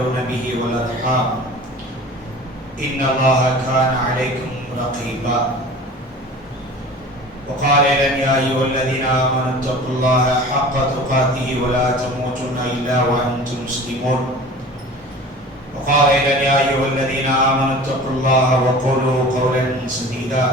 تساءلون به والأرحام إن الله كان عليكم رقيبا وقال يا أيها الذين آمنوا اتقوا الله حق تقاته ولا تموتن إلا وأنتم مسلمون وقال يا أيها الذين آمنوا اتقوا الله وقولوا قولا سديدا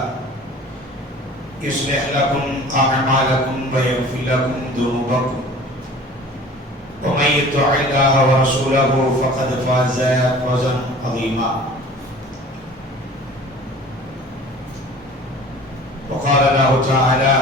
يصلح لكم أعمالكم ويغفر لكم ذنوبكم ومن يطع الله ورسوله فقد فاز فوزا عظيما وقال الله تعالى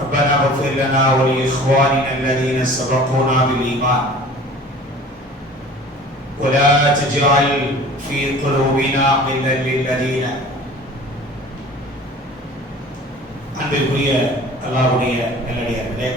ربنا اغفر لنا ولإخواننا الذين سبقونا بالإيمان ولا تجعل في قلوبنا غلا للذين அன்பிற்குரிய அல்லாஹ்வுடைய நல்லடியார்களே,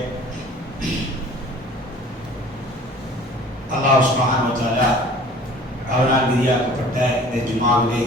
அல்லாஹ் சுப்ஹானஹு வ தஆலா அவரால் விதியாக்கப்பட்ட இந்த ஜுமாவிலே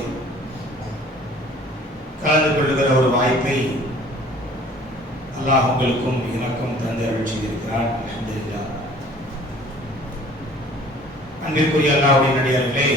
கலந்து கொள்ளுகிற ஒரு வாய்ப்பை அல்லாஹ் உங்களுக்கும் எனக்கும் தந்தருள் செய்திருக்கிறார். அல்ஹம்துலில்லாஹ். அன்பிற்குரிய அல்லாஹ்வுடைய நல்லடியார்களே,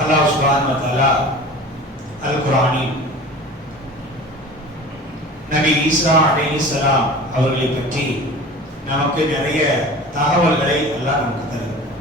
அல்லாஹ் சுப்ஹானஹு வ தஆலா அல் குர்ஆனில் நபி ஈசா அலைஹிஸ்ஸலாம் அவர்களை பற்றி நமக்கு நிறைய தகவல்களை அல்லாஹ் நமக்கு தருகிறார்.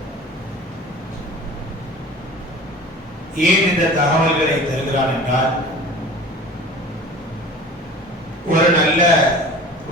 ஏன் இந்த தகவல்களை தருகிறான் என்றால், ஒரு நல்ல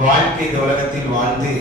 வாழ்க்கை இந்த உலகத்தில் வாழ்ந்து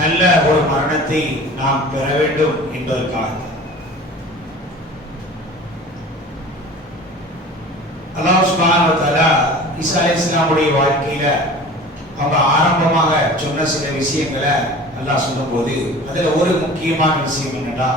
நல்ல ஒரு மரணத்தை நாம் பெற வேண்டும் என்பதற்காக. அல்லாஹ் சுப்ஹானஹு வ தஆலா ஈசா அலைஹிஸ்ஸலாமுடைய வாழ்க்கையில அவங்க ஆரம்பமாக சொன்ன சில விஷயங்களை அல்லாஹ் சொல்லும்போது அதுல ஒரு முக்கியமான விஷயம் என்னன்னா,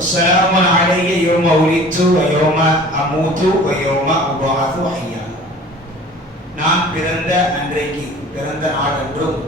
அஸ்ஸலாமு அலைய யௌம உலித்து வ யௌம அமூது வ யௌம உபஅது ஹய்யா. நான் பிறந்த அன்றைக்கு, பிறந்த நாளன்றும்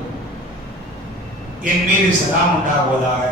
என் மீது சலாம் உண்டாகுவதாக,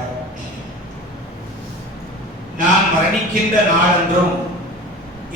நான் மரணிக்கின்ற நாளன்றும்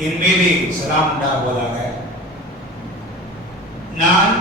என் மீது சலாம் உண்டாகுவதாக, நான்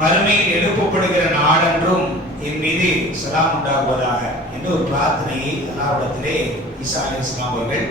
மறுமையில் எழுப்பப்படுகிற நாளன்றும் என் மீது சலாம் உண்டாகுவதாக என்று ஒரு பிரார்த்தனையை அல்லாஹ்விடத்திலே ஈசா அலைஹிஸ்ஸலாம் அவர்கள்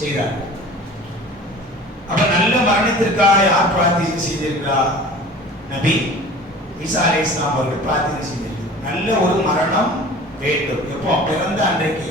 செய்தார். அப்ப நல்ல மரணத்திற்காக யார் பிரார்த்தனை செய்திருக்கிறார்? நபி ஈசா அலைஹிஸ்ஸலாம் அவர்கள் பிரார்த்தனை செய்திருக்கிறார். நல்ல ஒரு மரணம் வேண்டும். எப்போ? பிறந்த அன்றைக்கு.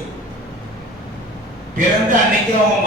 பிறந்த அன்னைக்கு அவங்க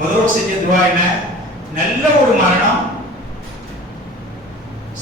முதல் செஞ்ச துவா என்ன? நல்ல ஒரு மரணம்,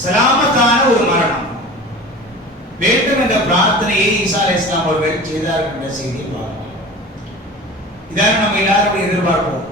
சலாமத்தான ஒரு மரணம் வேண்டும் என்ற பிரார்த்தனையை ஈசா அலைஹிஸ்ஸலாம் அவர்கள் செய்தார் என்ற செய்தியை பார்க்கிறோம். இதான் நம்ம எல்லாருடைய எதிர்பார்ப்போம்.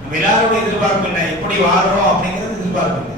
நம்ம எல்லாருடைய எதிர்பார்ப்பு என்ன? எப்படி வாழ்றோம் அப்படிங்கிறது எதிர்பார்ப்பு இல்லை.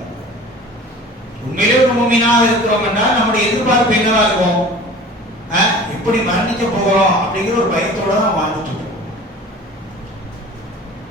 உண்மையிலே ஒரு முஃமினாக இருக்கிறோம் என்றால் நம்முடைய எதிர்பார்ப்பு என்னவா இருக்கும்? எப்படி மரணிக்க போகிறோம் அப்படிங்கிற ஒரு பயத்தோட தான் வாழ்ந்துட்டு இருக்கோம்.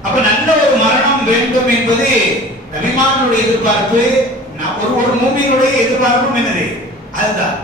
அப்ப நல்ல ஒரு மரணம் வேண்டும் என்பது நபிமார்களுடைய எதிர்பார்ப்பு, ஒரு மூமியினுடைய எதிர்பார்ப்பும் என்னது? அதுதான்.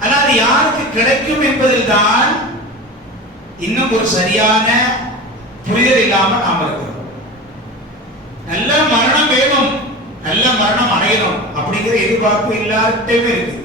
ஆனால் அது யாருக்கு கிடைக்கும் என்பதில் தான் இன்னும் ஒரு சரியான புரிதல் இல்லாமல் நாம் இருக்கிறோம். நல்ல மரணம் வேணும், நல்ல மரணம் அடையணும் அப்படிங்கிற எதிர்பார்ப்பு எல்லார்கிட்டயுமே இருக்கு.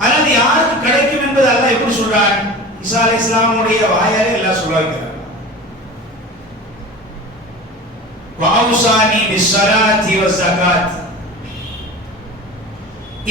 ஆனால் அது யாருக்கு கிடைக்கும் என்பது அல்லாஹ் எப்படி சொல்றான்? ஈசா அலைஹிஸ்ஸலாமுடைய வாயாலே எல்லாம் சொல்ல வைக்கிறார். وَأَوْصَانِي بِالصَّلَاةِ وَالزَّكَاةِ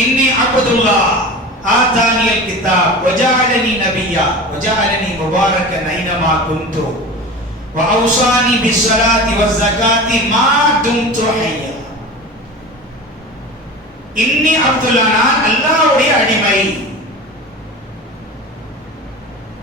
إِنِّي عَبْدُ اللَّهِ آتَانِيَ الْكِتَابَ وَجَعَلَنِي نَبِيًّا وَجَعَلَنِي مُبَارَكًا أَيْنَمَا كُنتُ وَأَوْصَانِي بِالصَّلَاةِ وَالزَّكَاةِ مَا دُمْتُ حَيًّا. இன்னி அப்துல்லா, நான் அல்லாஹ்வுடைய அடிமை.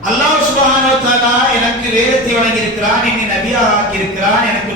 அல்லாஹ் சுப்ஹானஹு வ தஆலா எனக்கு வேதத்தை வழங்கி இருக்கிறான், என்னை நபியாக ஆக்கி இருக்கிறான், எனக்கு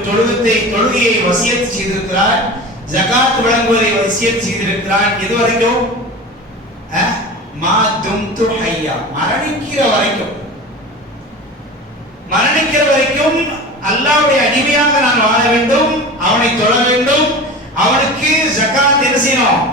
தொழுகையை வசியத் செய்திருக்கிறான், ஜகாத் வழங்குவதை வசியத் செய்திருக்கிறான். எது வரைக்கும்? மா தும்து ஹய்யா, மரணிக்கிற வரைக்கும் அல்லாஹ்வுடைய அடிமையாக நான் வாழ வேண்டும், அவனை தொழ வேண்டும், அவனுக்கு ஜகாத் என்ன செய்யணும்?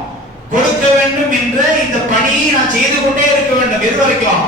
கொடுக்க வேண்டும் என்ற இந்த பணியை நான் செய்து கொண்டே இருக்க வேண்டும். எது வரைக்கும்?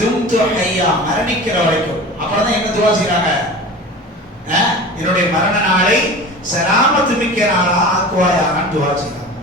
தும்து ஹய்யா, மரணிக்கிற வரைக்கும். அப்புறம் என்ன துவா செய்றாங்க? என்னுடைய மரண நாளை சலாமத்து மிக்க நாளா ஆக்குவாயாக துவா செய்றாங்க.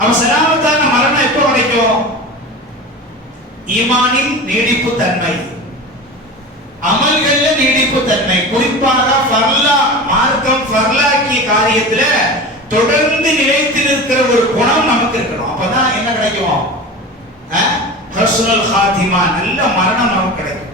அவன் சலாமத்தான மரணம் எப்போ கிடைக்கும்? ஈமானின் நீடிப்பு தன்மை, அமல்கள்ல நீடிப்பு தன்மை, குறிப்பாக ஃபர்லா மார்க்கம் ஃபர்லாக்கிய காரியத்துல தொடர்ந்து நிலைத்து நிற்கிற ஒரு குணம் நமக்கு இருக்கணும். அப்பதான் என்ன கிடைக்கும்? ஹஸ்னுல் ஹாத்திமா, நல்ல மரணம் நமக்கு கிடைக்கும்.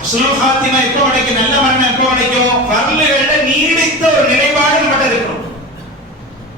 ஹஸ்னுல் ஹாத்திமா எப்போ கிடைக்கும்? நல்ல மரணம் எப்போ கிடைக்கும்? ஃபர்லுகள்ல நீடித்த ஒரு நிலைப்பாடு நமக்கு இருக்கணும்.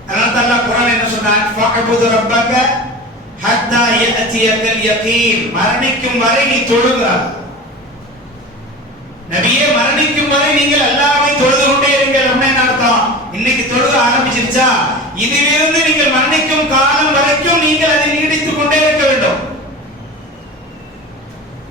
அதனால அல்லாஹ் குர்ஆன் என்ன சொன்னான்? ஃபஅபுது ரப்பக ஹத்தா யஅதியகல் யகீன், மரணிக்கும் வரை நீ தொழுகிறாய். நபியே, மரணிக்கும் வரை நீங்கள் அல்லாஹ்வை தொழுது கொண்டே இருங்கள். என்ன அர்த்தம்? இன்னைக்கு தொழுக ஆரம்பிச்சிருச்சா, இதிலிருந்து நீங்கள் மரணிக்கும் காலம் வரைக்கும் நீங்கள் அதை நீடித்துக் கொண்டே இருக்க வேண்டும்.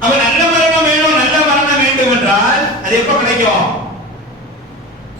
அப்ப நல்ல மரணம் வேணும், நல்ல மரணம் வேண்டும் என்றால் அது எப்ப கிடைக்கும்?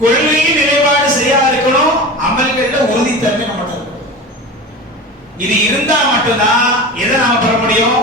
கொள்கையின் நிலைப்பாடு சரியா இருக்கணும், அமல்கள்ல உறுதித்தன்மை நம்மகிட்ட இருக்கணும். இது இருந்தா மட்டும்தான் எதை நாம பெற முடியும்?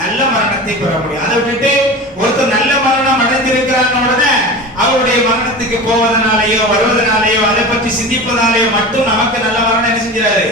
நல்ல மரணத்தை பெற முடியும். அதை விட்டுட்டு ஒருத்தர் நல்ல மரணம் அடைந்திருக்கிறார் உடனே அவருடைய மரணத்துக்கு போவதனாலேயோ வருவதனாலேயோ அதை பற்றி சிந்திப்பதாலேயோ மட்டும் நமக்கு நல்ல மரணம் என்ன செஞ்சாரு?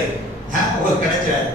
ஒரு கிடைச்சாரு.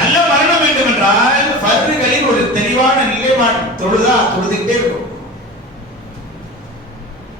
நல்ல மரணம் வேண்டும் என்றால் ஃபர்லுகளில் ஒரு தெளிவான நிலைப்பாடு, தொழுதுகிட்டே இருக்கும்.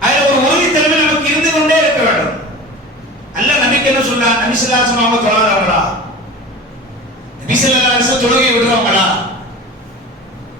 அதுல ஒரு உறுதித்தன்மை நமக்கு இருந்து கொண்டே இருக்க வேண்டும். அல்லாஹ் நபிக்கு என்ன சொல்றான்? நபி ஸல்லல்லாஹு அலைஹி வஸல்லம் தொழாதவங்களா? நபி ஸல்லல்லாஹு அலைஹி வஸல்லம் தொழுகை விடுறவங்களா?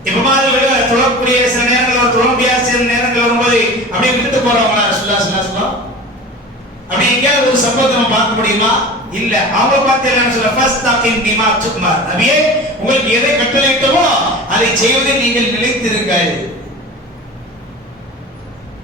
எப்பமாவது தொழக்கூடிய சில நேரங்கள், தொழ முடியாத சில நேரங்கள் வரும்போது அப்படியே விட்டுட்டு போறவங்களா ரசூலுல்லாஹி ஸல்லல்லாஹு அலைஹி வஸல்லம்? அப்படி எங்கேயாவது ஒரு சம்பவத்தை நம்ம பார்க்க முடியுமா? இல்ல. அவங்க பார்த்து என்ன சொல்ல? ஃபஸ்தகிம் பிமா துக்மர், நபியே உங்களுக்கு எதை கட்டளையிட்டமோ அதை செய்வதில் நீங்கள் நிலைத்திருங்கள்.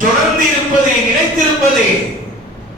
தொடர்ந்து இருப்பது, நிலைத்திருப்பது.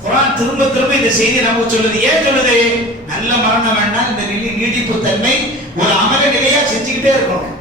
குர்ஆன் திரும்ப திரும்ப இந்த செய்தி நமக்கு சொல்லுது. ஏன் சொல்லுது? நல்ல மரணம் வேண்டாம், இந்த நீடிப்பு தன்மை ஒரு அமல நிலையா செஞ்சுக்கிட்டே இருக்கணும்.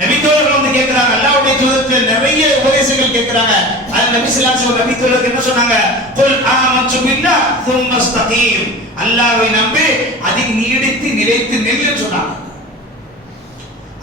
நபித்தோழர்கள் வந்து கேட்கிறாங்க, அல்லாஹ்வுடைய தூதர்கள் நிறைய உபதேசங்கள் கேட்கிறாங்க. அது நபி ஸல்லல்லாஹு அலைஹி வஸல்லம் நபித்தோழர்கள் என்ன சொன்னாங்க? குல் ஆமன்து பில்லாஹ் ثم استقيم, அல்லாஹ்வை நம்பி அதில் நீடித்து நிலைத்து நில்லுன்னு சொன்னாங்க.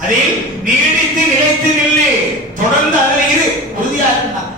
அதில் நீடித்து நிலைத்து நில்லு, தொடர்ந்து அதில் இரு, உறுதியா இருந்தாங்க.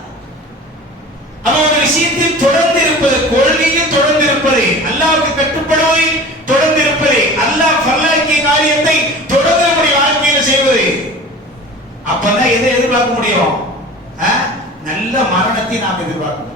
அப்ப ஒரு விஷயத்தில் தொடர்ந்து இருப்பது, கொள்கையில் தொடர்ந்து இருப்பது, அல்லாஹ்வுக்கு கட்டுப்படுவதில் தொடர்ந்து இருப்பது, அல்லாஹ் ஃபர்லாக்கிய காரியத்தை தொடர்ந்து நம்முடைய வாழ்க்கையில செய்வது, அப்பதான் எதை எதிர்பார்க்க முடியும்? நல்ல மரணத்தை நாம் எதிர்பார்க்க முடியும்.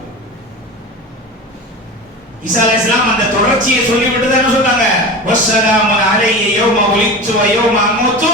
ஈசா அலைஹிஸ்ஸலாம் அந்த தொடர்ச்சியை சொல்லிவிட்டு தான் என்ன சொன்னாங்க? வஸ்ஸலாமு அலைய யௌம உலித்து வ யௌம அமூது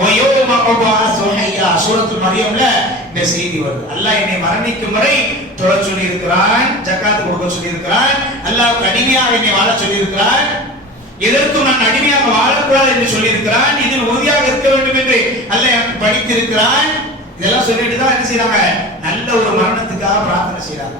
வ யௌம உபஅஸு ஹய்யா. சூரத்துல் மர்யம்ல இந்த செய்தி வருது. அல்லாஹ் என்னை மரணிக்கும் வரை தொழ சொல்லி இருக்கிறான், ஜகாத் கொடுக்க சொல்லி இருக்கிறான், அல்லாஹ்வுக்கு அடிமையாக என்னை வாழ சொல்லி இருக்கிறான், எதற்கும் நான் அடிமையாக வாழக்கூடாது என்று சொல்லி இருக்கிறான், இதில் உறுதியாக இருக்க வேண்டும் என்று அல்லாஹ் எனக்கு படித்திருக்கிறான். இதெல்லாம் சொல்லிட்டு தான் என்ன செய்யறாங்க? நல்ல ஒரு மரணத்துக்காக பிரார்த்தனை செய்யறாங்க.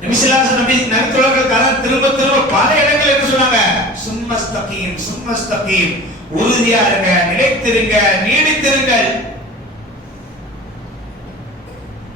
நபி ஸல்லல்லாஹு அலைஹி வஸல்லம் நபித்தோழர்கள் திரும்ப திரும்ப பல இடங்கள் என்ன சொன்னாங்க? சும்மஸ்தகீம், சும்மஸ்தகீம், உறுதியா இருங்க, நிலைத்திருங்க, நீடித்திருங்கள்.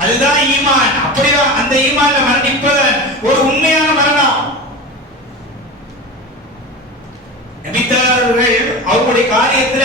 அதுதான் ஈமான். அப்படிதான் அந்த ஈமான்ல மரணிப்பதன் ஒரு உண்மையான மரணம். நபித்தோழர்கள் அவங்களுடைய காரியத்துல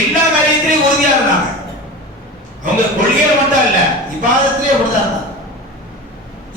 எல்லா காரியத்திலையும் உறுதியா இருந்தாங்க. அவங்க கொள்கையில மட்டும் இல்ல, இபாதத்திலே அப்படிதான் இருந்தாங்க.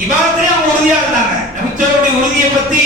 இபாதத்திலே அவங்க உறுதியா இருந்தாங்க. நபித்தோழருடைய உறுதியை பத்தி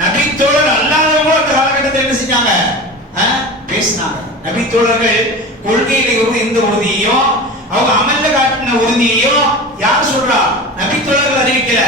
நபித்தோழர் அல்லாதவங்க அந்த காலகட்டத்தில் என்ன செஞ்சாங்க? பேசினாங்க. நபித்தோழர்கள் கொள்கையில இருந்த உறுதியையும் அவங்க அமல்ல காட்டின உறுதியையும் யார் சொல்றா? நபித்தோழர்கள் அறிவிக்கல.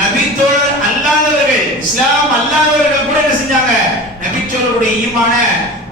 நபித்தோழர் அல்லாதவர்கள், இஸ்லாம் அல்லாதவர்கள் கூட என்ன செஞ்சாங்க? நபித்தோழருடைய ஈமான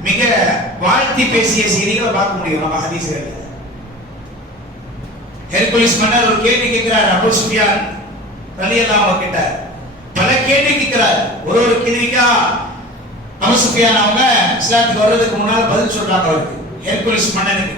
மிக வாழ்த்தி பேசிய செய்திகளை பார்க்க முடியும் நம்ம ஹதீஸ்கள்ல. ஹெர்குலிஸ் மன்னர் ஒரு கேள்வி கேட்கிறார் அபூ சுஃபியான் ரலியல்லாஹு அன்ஹு கிட்ட. பல கேள்வி கேட்கிறார். ஒரு கேள்விக்கா அபூ சுஃபியான் அவங்க இஸ்லாத்துக்கு வர்றதுக்கு முன்னால பதில் சொல்றாங்க அவருக்கு, ஹெர்குலிஸ் மன்னனுக்கு.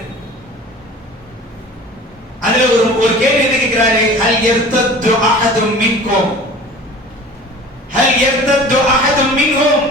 அதுல ஒரு கேள்வி என்ன கேட்கிறாரு? ஹல் யர்தது அஹதும் மின்கும், ஹல் யர்தது அஹதும் மின்ஹும்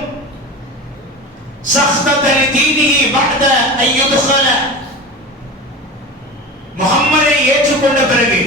சக்தத லதீனிஹி பஅத அன் யுத்கல. முஹம்மதை ஏற்றுக்கொண்ட பிறகு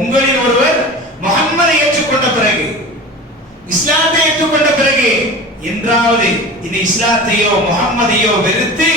உங்களில் ஒருவர் முஹம்மதை ஏற்றுக்கொண்ட பிறகு, இஸ்லாத்தை ஏற்றுக்கொண்ட பிறகு என்றாவது இந்த இஸ்லாத்தையோ முஹம்மதையோ வெறுத்து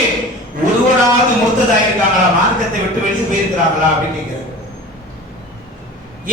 ஒருவராவது முர்த்ததா இருக்காங்களா, மார்க்கத்தை விட்டு வெளியே போயிருக்கிறாங்களா அப்படின்னு கேட்கிறார்.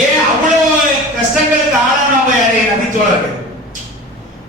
ஏன் அவ்வளவு கஷ்டங்களுக்கு ஆளானவங்க யாரே நபித்தோழர்கள்,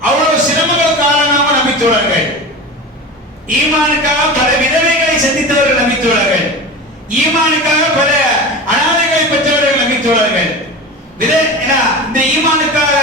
அவ்வளவு சிரமங்களுக்கு ஆளானவங்க நபித்தோழர்கள், ஈமானுக்காக பல விதவைகளை சந்தித்தவர்கள் நபித்தோழர்கள், ஈமானுக்காக பல அனாதைகளை பெற்றவர்கள் நபித்தோழர்கள், இந்த ஈமானுக்காக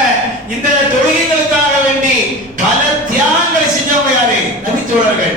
இந்த தொழுகைகளுக்காக வேண்டி பல தியாகங்களை செஞ்சவங்க யாரு நபித்தோழர்கள்.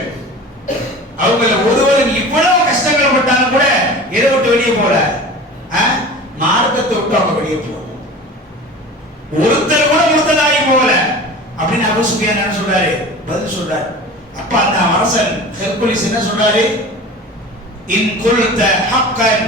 அவங்கள ஒருவரும் இவ்வளவு கஷ்டங்கள் பட்டாலும் கூட எதை விட்டு வெளியே போல, மார்க்கத்தை விட்டு அவங்க வெளியே போல, ஒருத்தர் கூட முழுத்ததாகி போகல அப்படின்னு அபூ சுஃபியான் என்ன சொல்றாரு, பதில் சொல்றாரு. அப்ப அந்த அரசன் ஹெர்குலிஸ் என்ன சொல்றாரு, இன் குல்த ஹக்கன்,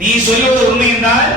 நீ சொல்வது உண்மை என்றால்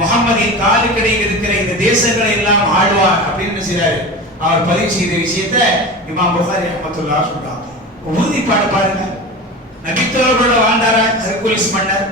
முகமதின் காலுக்கடியில் இருக்கிற இந்த தேசங்களை எல்லாம் ஆழ்வார் அப்படின்னு செய்றாரு. அவர் பதிவு செய்த விஷயத்தை இமாம் புகாரி ரஹ்மத்துல்லாஹ் சொல்றாங்க. உறுதிப்பாடு பாருங்க. நபித்தோழர்களோட வாழ்ந்தாரா ஹெர்குலிஸ் மன்னர்,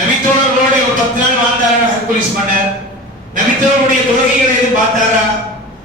நபித்தோழர்களோட ஒரு 10 நாள் வாழ்ந்தாரா ஹெர்குலிஸ் மன்னர், நபித்தோழருடைய தொழுகைகளை எதுவும் பார்த்தாரா,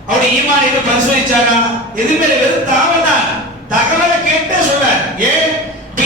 அவருடைய ஈமான் எதுவும் பரிசோதிச்சாரா, எதுவுமே வெறும் தாவல் தான், தகவலை கேட்டே சொல்றார். ஏன்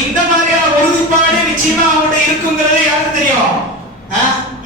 இந்த மாதிரியான உறுதிப்பாடு நிச்சயமா அவருடைய இருக்குங்கிறது யாருக்கு தெரியும்,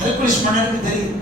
ஹெர்குலிஸ் மன்னருக்கு தெரியும்.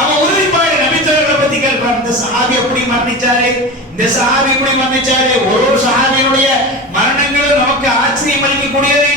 அவன் உறுதிப்பாடு நபித்தோழர்களை பத்தி கேட்பார். இந்த சஹாபி எப்படி மரணிச்சாரு, இந்த சஹாபி எப்படி மரணிச்சாரு, ஒரு சஹாபியுடைய மரணங்களும் நமக்கு ஆச்சரியம் அளிக்கக்கூடியது.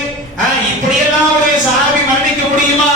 இப்படியெல்லாம் ஒரு சஹாபி மரணிக்க முடியுமா,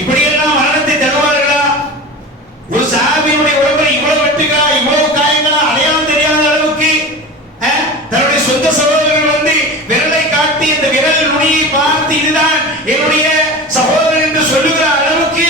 இப்படியெல்லாம் மரணத்தை தருவார்களா, ஒரு சஹாபியுடைய உடம்புல இவ்வளவு வெட்டுகளா, இவ்வளவு காயங்களா, அடையாளம் தெரியாத அளவுக்கு தன்னுடைய சொந்த சகோதரர்கள் வந்து விரலை காட்டி இந்த விரல் நுனியை பார்த்து இதுதான் என்னுடைய சகோதரன் என்று சொல்லுகிற அளவுக்கு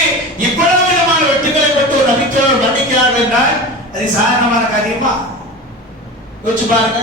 இவ்வளவு விதமான வெட்டுக்களை பெற்று ஒரு நபித்தோழர் மரணிக்கிறார்கள் என்றால் அது சாதாரணமான காரியமா? யோசிச்சு பாருங்க.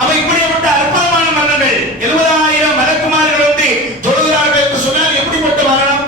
அப்ப இப்படிப்பட்ட அற்புதமான மரணங்கள் 70,000 மலக்குமார்கள் வந்து தொழுகிறார்கள் என்று சொன்னால் எப்படிப்பட்ட மரணம்?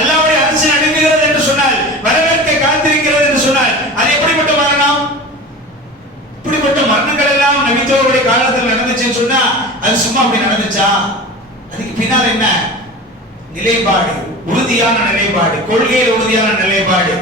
அல்லாஹ்வுடைய அரசு நடுங்குகிறது என்று சொன்னால், வரவேற்க காத்திருக்கிறது என்று சொன்னால் அது எப்படிப்பட்ட மரணம்? இப்படிப்பட்ட மரணங்கள் எல்லாம் நபித்தோருடைய காலத்தில் நடந்துச்சுன்னு சொன்னா அது சும்மா அப்படி நடந்துச்சா? அதுக்கு பின்னால் என்ன நிலைப்பாடு, உறுதியான நிலைப்பாடு, கொள்கையில் உறுதியான நிலைப்பாடு,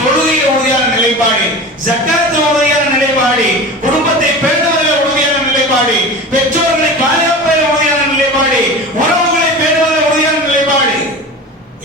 தொழுகையில் உறுதியான நிலைப்பாடு, ஜக்காத்தில் உறுதியான நிலைப்பாடு, குடும்பத்தை பேணுவதில் உறுதியான நிலைப்பாடு, பெற்றோர்களை பாதுகாப்பதில் உறுதியான நிலைப்பாடு, உறவுகளை பேணுவதில் உறுதியான நிலைப்பாடு,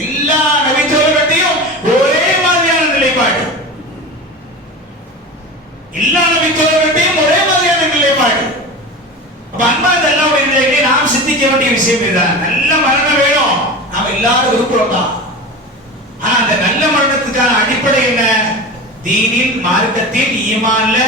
எல்லா நபித்தோர்களையும் ஒரே மாதிரியான நிலைப்பாடு, எல்லா நபித்தோர்களையும் ஒரே மாதிரியான நிலைப்பாடு. அப்ப அன்பார்ந்த அல்லாஹ்வுடைய நிலையிலே நாம் சிந்திக்க வேண்டிய விஷயம் இதுதான். நல்ல மரணம் வேணும், நாம் எல்லாரும் விரும்புறோம் தான். ஆனா அந்த நல்ல மரணத்துக்கான அடிப்படை என்ன? தீனில், மார்க்கத்தில், ஈமான்ல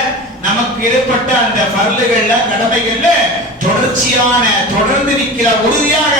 நமக்கு ஏற்பட்ட அந்த ஃபர்லுகள்ல, கடமைகள்ல தொடர்ச்சியான, தொடர்ந்து நிற்கிற, உறுதியாக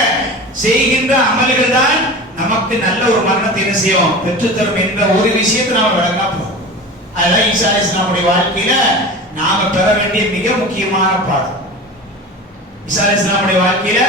செய்கின்ற அமல்கள் தான் நமக்கு நல்ல ஒரு மரணத்தை என்ன செய்யும், பெற்றுத்தரும் என்ற ஒரு விஷயத்தை நாம விளங்கினா போதும். அதுதான் ஈசா அலைஹிஸ்ஸலாமுடைய வாழ்க்கையில நாம பெற வேண்டிய மிக முக்கியமான பாடம். ஈசா அலைஹிஸ்ஸலாமுடைய வாழ்க்கையில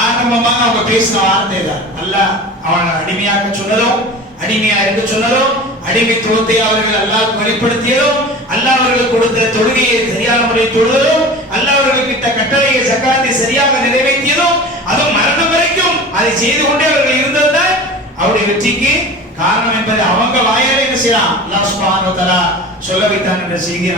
ஆரம்பமாக அவங்க பேசின வார்த்தை தான், அல்லாஹ் அவனை அடிமையாக்க சொன்னதும், அடிமையா இருக்க சொன்னதும், அடிமைத்துவத்தை அவர்கள் அல்லாஹ் வெளிப்படுத்தியதும், அல்லாஹ் அவர்களுக்கு கொடுத்த தொழுகையை சரியான முறையில் தொழுததும், அல்லாஹ் அவர்களுக்கு இட்ட கட்டளையை ஜக்காத்தை சரியாக நிறைவேற்றியதும், அதுவும் மரணம் வரைக்கும் அதை செய்து கொண்டே அவர்கள் இருந்ததுதான் அவருடைய வெற்றிக்கு காரணம் என்பதை அவங்க வாயாலே என்ன செய்யலாம், அல்லாஹ் சுப்ஹானஹு வ தஆலா சொல்ல வைத்தான் என்ற செய்தியை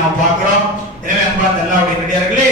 நாம் பார்க்கிறோம். எனவே அன்பார்ந்த அல்லாஹ்வுடைய நடிகார்களே,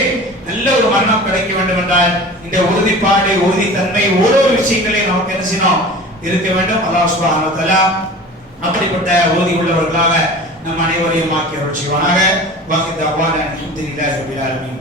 நல்ல ஒரு மரணம் கிடைக்க வேண்டும் என்றால் இந்த உறுதிப்பாடு, உறுதித்தன்மை, ஒவ்வொரு விஷயங்களையும் நமக்கு என்ன செய்யணும், இருக்க வேண்டும். அல்லாஹ் சுப்ஹானஹு வ தஆலா அப்படிப்பட்ட உறுதி உள்ளவர்களாக நம் அனைவரையும் ஆக்கி அருள் செய்வானாக. வாஹித் தஅவானா அல்ஹம்துலில்லாஹி ரப்பில் ஆலமீன்.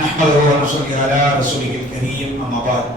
நஹ்மதுஹு வ நுஸல்லி அலா ரசூலில் கரீம். அம்மா பாத்.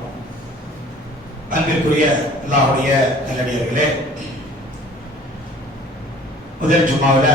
அன்பிற்குரிய அல்லாஹ்வுடைய நல்லடியார்களே, முதல் ஜும்மாவுல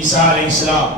ஈசா அலைஹிஸ்ஸலாம்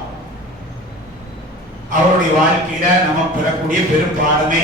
அவருடைய வாழ்க்கையில நம்ம பெறக்கூடிய பெரும் பாடமே,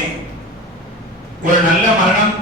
ஒரு நல்ல மரணம்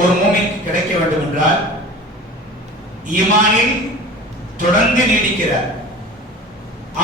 ஒரு மூமினுக்கு கிடைக்க வேண்டும் என்றால் ஈமானில் தொடர்ந்து நீடிக்கிற,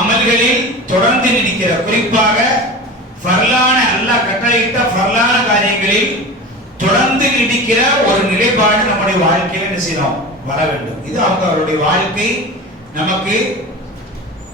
அமல்களில் தொடர்ந்து நீடிக்கிற, குறிப்பாக ஃபர்லான, அல்லாஹ் கட்டளையிட்ட ஃபர்லான காரியங்களில் தொடர்ந்து நீடிக்கிற ஒரு நிலைப்பாடு நம்முடைய வாழ்க்கையில என்ன செய்யணும், வர வேண்டும். இது அவருடைய வாழ்க்கை நமக்கு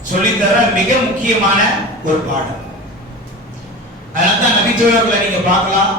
சொல்லித்தர மிக முக்கியமான ஒரு பாடம். அதனால்தான் நபித்தோழர்களை நீங்க பார்க்கலாம்,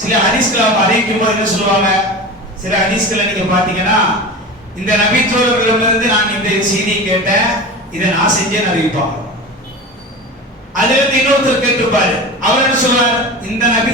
சில ஹதீஸ்களை அவங்க அறிவிக்கும் போது என்ன சொல்லுவாங்க, சில ஹதீஸ்களை நீங்க பாத்தீங்கன்னா, இந்த நபி தோழர்களிடமிருந்து நான் இந்த செய்தியை கேட்டேன், இதை நான் செஞ்சேன்னு அறிவிப்பாங்க. அதுல இருந்து இன்னொருத்தர் கேட்டிருப்பாரு, அவர் என்ன சொல்றாரு, இந்த நபி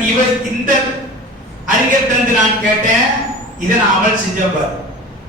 இந்த அறிஞர்கிட்ட நான் கேட்டேன், இதை நான் அமல் செஞ்சப்பாரு.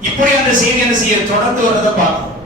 இப்படி அந்த செய்தி என்ன செய்ய தொடர்ந்து வரதை பார்க்கணும்.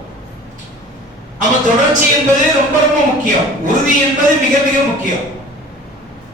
அப்ப தொடர்ச்சி என்பது ரொம்ப ரொம்ப முக்கியம். உறுதி என்பது மிக மிக முக்கியம்.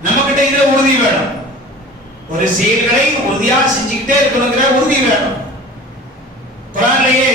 நம்ம கிட்ட இதுல உறுதி வேணும். ஒரு செயல்களை உறுதியா செஞ்சுக்கிட்டே இருக்கணுங்கிற உறுதி வேணும். குர்ஆன்லயே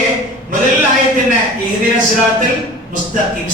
முதல் ஆயத்து என்ன? இஹ்தின ஸிராத்தல் முஸ்தகீம்.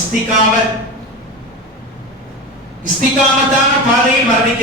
இஸ்திகாமத்தான பாதையில் மரணிக்க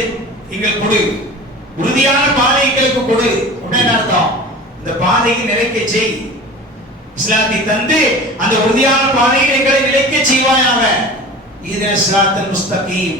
எங்கள் கொடு, உறுதியான பாதை எங்களுக்கு கொடு. உடனே அர்த்தம், இந்த பாதையை நிலைக்க செய், இஸ்லாத்தை தந்து அந்த உறுதியான பாதையில் எங்களை நிலைக்க செய்வாயாக. இஹ்தின ஸிராத்தல் முஸ்தகீம்,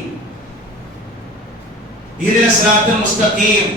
இஹ்தின ஸிராத்தல் முஸ்தகீம்.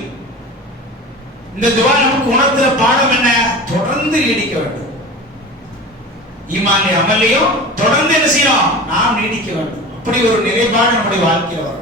இந்த துஆ நமக்கு உணர்த்துற பாடம் என்ன? தொடர்ந்து நீடிக்க வேண்டும். ஈமான்ல அமலையும் தொடர்ந்து என்ன செய்யணும்? நாம் நீடிக்க வேண்டும். அப்படி ஒரு நிலைப்பாடு நம்முடைய வாழ்க்கையில் வரும்.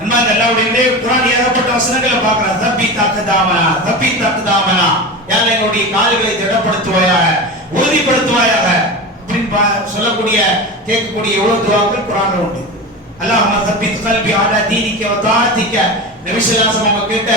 அன்பார்ந்த அல்லாஹ்வுடைய குர்ஆன் ஏகப்பட்ட வசனங்களை பார்க்கிறோம். தப்பீத் அக்தாமனா, யா அல்லாஹ் என்னுடைய கால்களை திடப்படுத்துவாயாக, உறுதிப்படுத்துவாயாக அப்படின்னு சொல்லக்கூடிய கேட்கக்கூடிய எவ்வளவு துஆக்கள் குர்ஆன்ல உண்டு. அல்லாஹும்ம தப்பீத் கல்பி அலா தீனிக வ தாஅத்திக. நபி ஸல்லல்லாஹு அலைஹி வஸல்லம் கேட்ட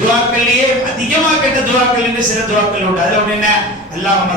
துஆக்கள்லயே அதிகமா கேட்ட துஆக்கள் என்று சில துஆக்கள் உண்டு. அதுல என்ன? அல்லாஹும்ம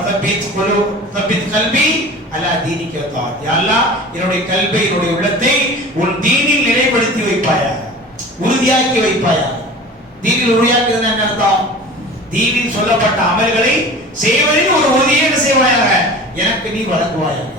தப்பீத் கல்பி அலா தீனிக வ தாஅத். யா அல்லாஹ் என்னுடைய கல்பை, என்னுடைய உள்ளத்தை உன் தீனில் நிலைப்படுத்தி வைப்பாயாக, உறுதியாக்கி வைப்பாயாக. தீனில் உறுதியாக்குறது என்ன அர்த்தம்? தீனில் சொல்லப்பட்ட அமல்களை செய்வதில் ஒரு உறுதியை செய்வாயாக, எனக்கு நீ வழங்குவாயாக.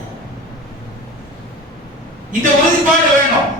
இந்த உறுதிப்பாடு வேணும்.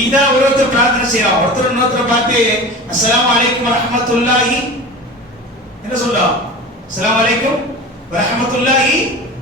இதான் ஒருத்தர் பிரார்த்தனை செய்யலாம். ஒருத்தர் இன்னொருத்தர் பார்த்து அஸ்ஸலாமு அலைக்கும் வரஹ்மத்துல்லாஹி என்ன சொல்லலாம்? அஸ்ஸலாமு அலைக்கும் வரஹ்மத்துல்லாஹி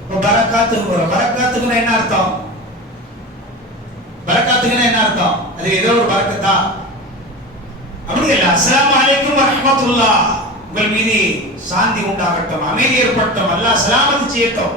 வ பரக்காத்துஹு. பரக்காத்துஹுனா என்ன அர்த்தம்? பரக்காத்துஹுனா என்ன அர்த்தம்? அது ஏதோ ஒரு பரக்கத்தா? அப்படி இல்ல. அஸ்ஸலாமு அலைக்கும் வரஹ்மத்துல்லாஹ், உங்கள் மீது சாந்தி உண்டாகட்டும், அமைதி ஏற்படட்டும், அல்லாஹ் சலாமத் செய்யட்டும்,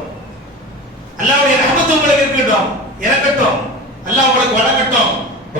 அல்லாஹ்வுடைய ரஹ்மத் உங்களுக்கு இருக்கட்டும், இறக்கட்டும், அல்லாஹ் உங்களுக்கு வழங்கட்டும்.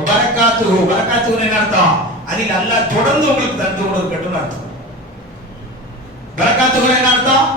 பரக்காத்துஹு, பரக்காத்துஹுனா என்ன அர்த்தம்? அதில் அல்லாஹ் தொடர்ந்து உங்களுக்கு தந்து கொடுக்கட்டும் அர்த்தம். பரக்காத்துஹுனா என்ன அர்த்தம்?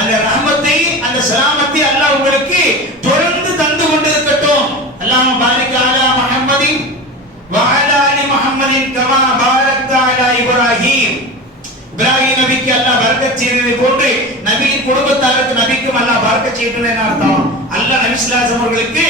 அந்த ரஹ்மத்தை, அந்த சலாமத்தை அல்லாஹ் உங்களுக்கு தொடர்ந்து தந்து கொண்டிருக்கட்டும். அல்லாஹ்வும்ம பாரிக் அலா முஹம்மதின் வ அலா ஆலி முஹம்மதின் கமா பாரக்த அலா இப்ராஹீம். இப்ராஹிம் நபிக்கு அல்லாஹ் பரக்கத் செய்ததை போன்று நபியின் குடும்பத்தாருக்கு நபிக்கும் அல்லாஹ் பரக்கத் செய்யட்டும் என்ன அர்த்தம்? அல்லாஹ் நபி ஸல்லல்லாஹு அலைஹி அவர்களுக்கு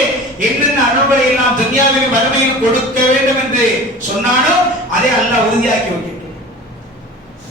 என்னென்ன அருள்களை எல்லாம் துன்யாவிலும் மறுமையிலும் கொடுக்க வேண்டும் என்று சொன்னானோ அதை அல்லாஹ் உறுதியாக்கி வைக்கட்டும்.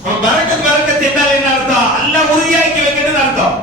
அப்ப பரக்கத் என்றால் என்ன அர்த்தம்? அல்லாஹ் உறுதியாக்கி வைக்கட்டும் அர்த்தம்.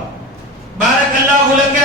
பாரக்கல்லாஹு லக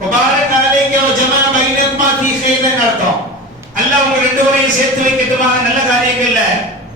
வ பாரக அலைக வ ஜமா பைனகுமா ஃபீ கைரின் அர்த்தம். அல்லாஹ் உங்க ரெண்டு பேரையும் சேர்த்து வைக்கட்டுமா நல்ல காரியங்கள்ல.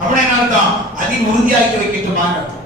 அப்படி என்ன அர்த்தம்? அதில் உறுதியாக்கி வைக்கட்டுமா அர்த்தம்.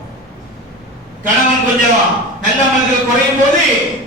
கணவன் கொஞ்சம் நல்ல அமல்கள் குறையும் போது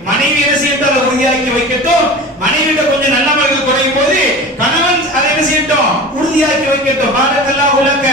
மனைவி என்ன செய்யட்டும்? உறுதியாக்கி வைக்கட்டும். மனைவிட்ட கொஞ்சம் நல்ல அமல்கள் குறையும் போது கணவன் அதை என்ன செய்யட்டும்? உறுதியாக்கி வைக்கட்டும். பாரக்கல்லாஹு லக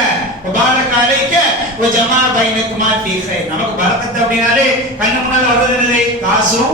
வ பாரக அலைக வ ஜமா பைனகுமா ஃபீ கைர். நமக்கு பரக்கத் அப்படினாலே கண்ணு முன்னால வர்றது என்னது? காசும்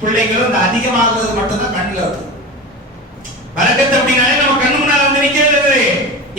பிள்ளைகளும் இந்த அதிகமாகிறது மட்டும் தான் கண்ணுல வருது. பரக்கத் அப்படினாலே நம்ம கண்ணு முன்னால வந்து நிக்கிறது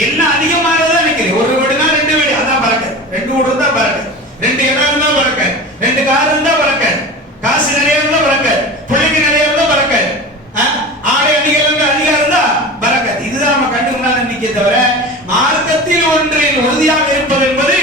என்ன? அதிகமாகிறதா நிக்குது. ஒரு வீடுனா ரெண்டு வீடு, அதான் பரக்கத். ரெண்டு வீடு இருந்தா பரக்கத், ரெண்டு இடம் இருந்தா பரக்கத், ரெண்டு கார் இருந்தா பரக்கத், காசு நிறைய இருந்தா பரக்கத், பிள்ளைங்க நிறைய இருந்தா பரக்கத், ஆடை அதிகம் இருந்தா பரக்கத். இதுதான் நம்ம கண்ணு முன்னால நிக்க தவிர மார்க்கத்தில் ஒன்றில் உறுதியாக இருப்பது என்பது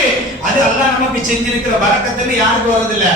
அது அல்லாஹ் நமக்கு செஞ்சிருக்கிற பரக்கத்துன்னு யாருக்கு வருதில்ல?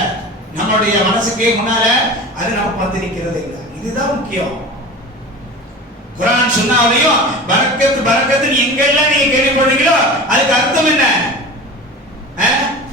நம்மளுடைய மனசுக்கு முன்னால அது நமக்கு வந்து நிக்கிறது இல்லை. இதுதான் முக்கியம். குர்ஆன் சுன்னாவையும் பரக்கத்து எங்கெல்லாம் நீங்க கேள்விப்படுறீங்களோ அதுக்கு அர்த்தம் என்ன?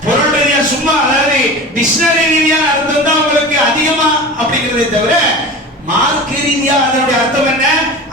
பொருள் ரீதியா சும்மா, அதாவது டிக்ஷனரி ரீதியான அர்த்தம் தான் உங்களுக்கு அதிகமா அப்படிங்கிறதே தவிர மார்க்க ரீதியா அதனுடைய அர்த்தம் என்ன?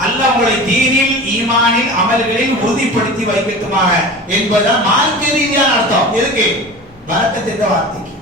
அல்லாஹ் உங்களை தீனில், ஈமானில், அமல்களில் உறுதிப்படுத்தி வைக்கட்டுமாக என்பதுதான் மார்க்க ரீதியான அர்த்தம். எதுக்கு? பரக்கத் என்ற வார்த்தைக்கு.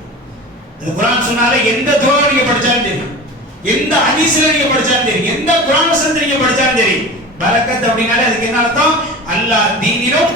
அது குர்ஆன் சுன்னால எந்த துஆ நீங்க படிச்சாலும் சரி, எந்த ஹதீஸ்ல நீங்க படிச்சாலும் சரி, எந்த குர்ஆன் வசனத்தை நீங்க படிச்சாலும் சரி, பரக்கத் அப்படினாலே அதுக்கு என்ன அர்த்தம்? அல்லாஹ் தீனிலும்,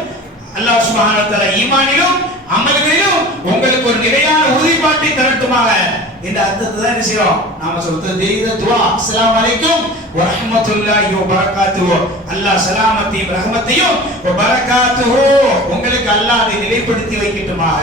அல்லாஹ் சுப்ஹானஹு வ தஆலா ஈமானிலும், அமல்களிலும் உங்களுக்கு ஒரு நிலையான உறுதிப்பாட்டை தரட்டுமாக இந்த அர்த்தத்தை தான் என்ன செய்றோம் நாம சொல்றது இந்த துஆ. அஸ்ஸலாமு அலைக்கும் வ ரஹ்மத்துல்லாஹி வ பரகாத்துஹு. அல்லாஹ் சலாமத்தையும் ரஹ்மத்தையும் வ பரகாத்துஹு உங்களுக்கு அல்லாஹ் அதை நிலைப்படுத்தி வைக்கட்டுமாக.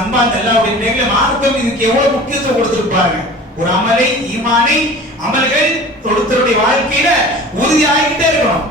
அன்பார்ந்த அல்லாஹ்வுடைய பிள்ளைகளே, மார்க்கம் இதுக்கு எவ்வளவு முக்கியத்துவம் கொடுத்திருப்பாங்க. ஒரு அமலை, ஈமானை, அமல்கள் ஒருத்தருடைய வாழ்க்கையில உறுதியாகிட்டே இருக்கணும்.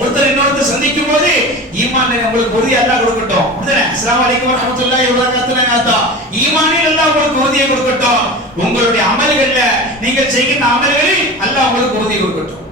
ஒருத்தர் இன்னொருத்தர் சந்திக்கும் போது ஈமான் உங்களுக்கு உறுதி அல்லாஹ் கொடுக்கட்டும். அஸ்ஸலாமு அலைக்கும் வ ரஹ்மத்துல்லாஹி வ பரகாத்துஹு. ஈமானில் அல்லாஹ் உங்களுக்கு உறுதியை கொடுக்கட்டும். உங்களுடைய அமல்கள்ல நீங்கள் செய்கிற அமல்களில் அல்லாஹ் உங்களுக்கு உறுதி கொடுக்கட்டும்.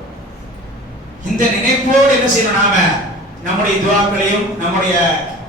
இந்த நினைப்போடு என்ன செய்யணும், நாம நம்முடைய துஆக்களையும் நம்முடைய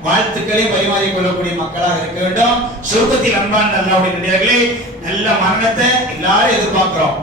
வாழ்த்துக்களையும் பரிமாறிக் கொள்ளக்கூடிய மக்களாக இருக்க வேண்டும். சொர்க்கத்தில் அன்பான அல்லாஹ்வுடைய நல்லடியார்களே, நல்ல மரணத்தை எல்லாரும் எதிர்பார்க்கிறோம்.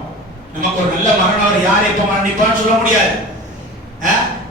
நமக்கு ஒரு நல்ல மரணம் யார் எப்ப மரணிப்பான்னு சொல்ல முடியாது.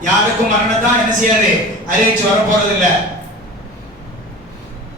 யாருக்கும் மரணம் தான் என்ன செய்யாது, அறிவிச்சு வர போறது இல்ல.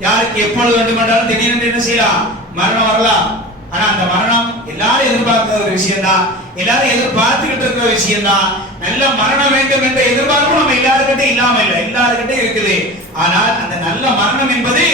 யாருக்கு எப்பொழுது வேண்டுமென்றாலும் திடீரென்று என்ன செய்யலாம், மரணம் வரலாம். ஆனா அந்த மரணம் எல்லாரும் எதிர்பார்க்கிற ஒரு விஷயம் தான், எல்லாரும் எதிர்பார்த்துக்கிட்டு இருக்கிற விஷயம் தான். நல்ல மரணம் வேண்டும் என்ற எதிர்பார்ப்பு நம்ம எல்லாருக்கிட்டே இல்லாம இல்ல, எல்லாருக்கிட்டே இருக்குது. ஆனால் அந்த நல்ல மரணம் என்பது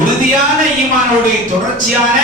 உறுதியான ஈமானோடு தொடர்ச்சியான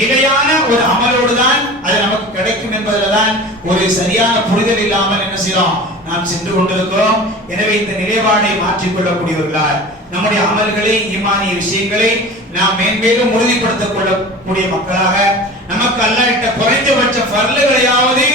நிலையான ஒரு அமலோடு தான் அது நமக்கு கிடைக்கும் என்பதில் தான் ஒரு சரியான புரிதல் இல்லாமல் என்ன செய்யறோம், நாம் சென்று கொண்டிருக்கிறோம். எனவே இந்த நிலைப்பாடை மாற்றிக்கொள்ளக்கூடியவர்களால் நம்முடைய அமல்களை, ஈமானிய விஷயங்களை நாம் மேன்மேலும் உறுதிப்படுத்திக் கொள்ளக்கூடிய மக்களாக, நமக்கு அல்லாஹ் இட்ட குறைந்தபட்ச ஃபர்லுகளையாவது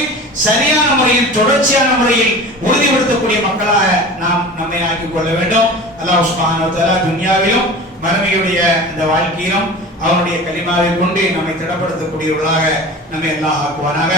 சரியான முறையில் தொடர்ச்சியான முறையில் உறுதிப்படுத்தக்கூடிய மக்களாக நாம் நம்மை ஆக்கிக் கொள்ள வேண்டும். அல்லாஹ் சுப்ஹானஹு வ தஆலா துன்யாவிலும் மறுமையுடைய இந்த வாழ்க்கையிலும் அவனுடைய கலிமாவை கொண்டு நம்மை திடப்படுத்தக்கூடியவர்களாக நம்மை அல்லாஹ் ஆக்குவானாக.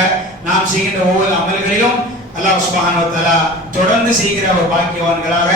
நாம் செய்கின்ற ஒவ்வொரு அமல்களிலும் அல்லாஹ் சுப்ஹானஹு வ தஆலா தொடர்ந்து செய்கிற ஒரு பாக்கியவான்களாக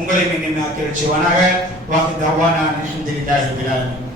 உங்களை மீண்டும் ஆக்கி வச்சுவானாக. வாஹித் தவானா அல்ஹம்துலில்லாஹி ரப்பில் ஆலமீன்.